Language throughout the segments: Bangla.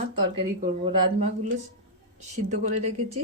রাজমার তরকারি করব। রাজমাগুলো সিদ্ধ করে রেখেছি,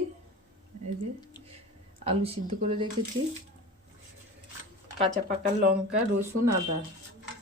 এই যে আলু সিদ্ধ করে রেখেছি, কাঁচা পাকা লঙ্কা, রসুন, আদা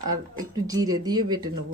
আর একটু জিরে দিয়ে বেটে নেব।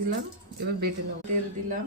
দিলাম, এবার বেটে নেব। তেল দিলাম,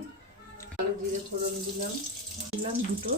আলু জিরে ফোড়ন দিলাম, দুটো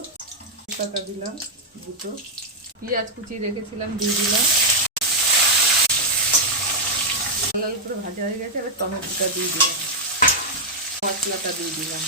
পাতা দিলাম, দুটো পেঁয়াজ কুচি রেখেছিলাম দিয়ে দিলাম। লাল করে ভাজা হয়ে গেছে, এবার টমেটোটা দিয়ে দিলাম, মশলাটা দিয়ে দিলাম,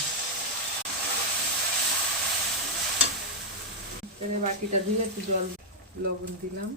এবার বাকিটা ধুয়ে একটু জল, লবণ দিলাম,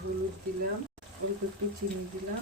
হলুদ দিলাম, অল্প একটু চিনি দিলাম,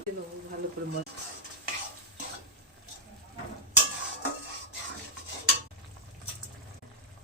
ভালো করে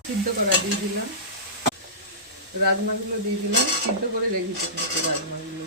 সিদ্ধ করা দিয়ে দিলাম, রাজমাগুলো দিয়ে দিলাম, সিদ্ধ করে রেখেছি রাজমাগুলো।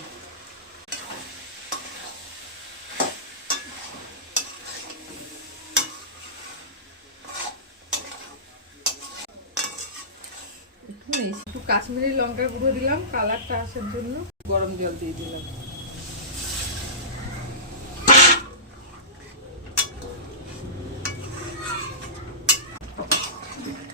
একটু কাশ্মীরি লঙ্কা গুঁড়ো দিলাম কালারটা আসার জন্য, গরম জল দিয়ে দিলাম।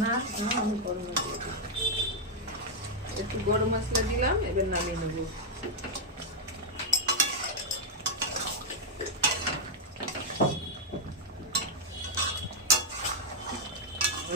না আমি গরম মশলা একটু গরম মশলা দিলাম, এবার নামিয়ে নেব।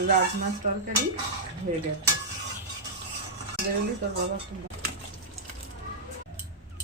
রাজমার তরকারি হয়ে গেছে।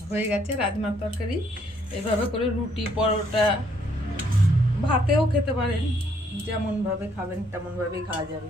হয়ে গেছে রাজমার তরকারি। এভাবে করে রুটি, পরোটা, ভাতেও খেতে পারেন, যেমন ভাবে খাবেন তেমন ভাবেই খাওয়া যাবে।